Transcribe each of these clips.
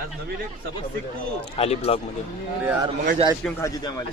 आली ब्लॉग मध्ये यार मग आईस्क्रीम खायची होती आम्हाला.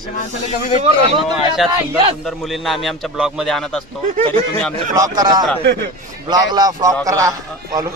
अशा सुंदर सुंदर मुलींना आम्ही आमच्या ब्लॉग मध्ये आणत असतो. तरी तुम्ही आमचे ब्लॉग करा, ब्लॉगला फ्लॉग करा, फॉलो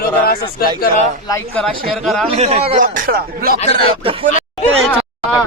करा, सबस्क्राईब करा, लाईक करा, शेअर करा, ब्लॉग करा.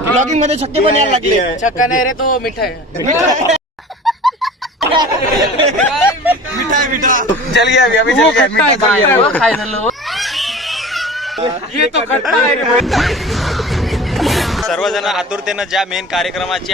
ब्लॉगिंग मध्ये छक्के पण यायला लागले. चक्का नाही रे तो मिठा आहे. मिठा चल गया अभी चल गया मिठा काय झालं सर्वजण आतुरतेनं ज्या मेन कार्यक्रमाची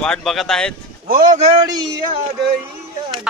वाट बघत आहेत. वो घडी आ गई.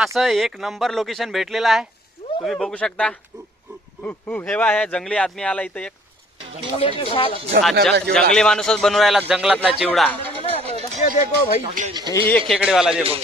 असं एक नंबर लोकेशन भेटलेलं आहे. तुम्ही बघू शकता. हे बा आहे जंगली आदमी आला इथं एक. जंगली माणूसच बनवून राहिला जंगलातला चिवडा. ही एक खेकडेवाला देखो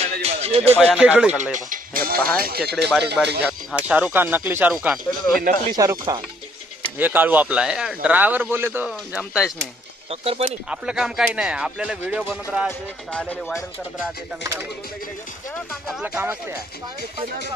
खेकडे बारीक बारीक झाड. हा शाहरुख खान, नकली शाहरुख खान. नकली शाहरुख खान. हे काळू आपला आहे. ड्रायव्हर बोले तो जमतायच नाही. टक्कर पण आपलं काम काही नाही. आपल्याला व्हिडिओ बनवत राहायचे, आलेले व्हायरल करत राहायचे. आपलं कामच ते आहे.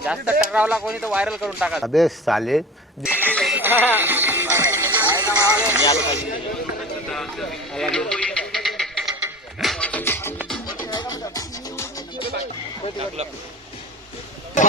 जास्त टकरावला कोणी तर व्हायरल करून टाका. अबे साले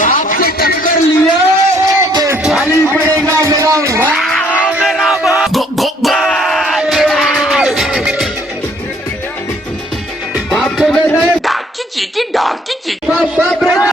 आपसे टक्कर लिए खाली पड़ेगा मेरा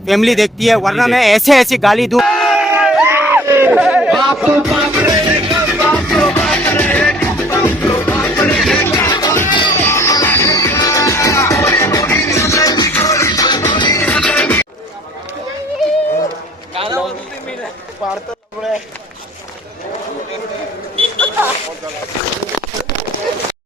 फैमिली देखती है वरना मैं ऐसे ऐसे गाली दूं.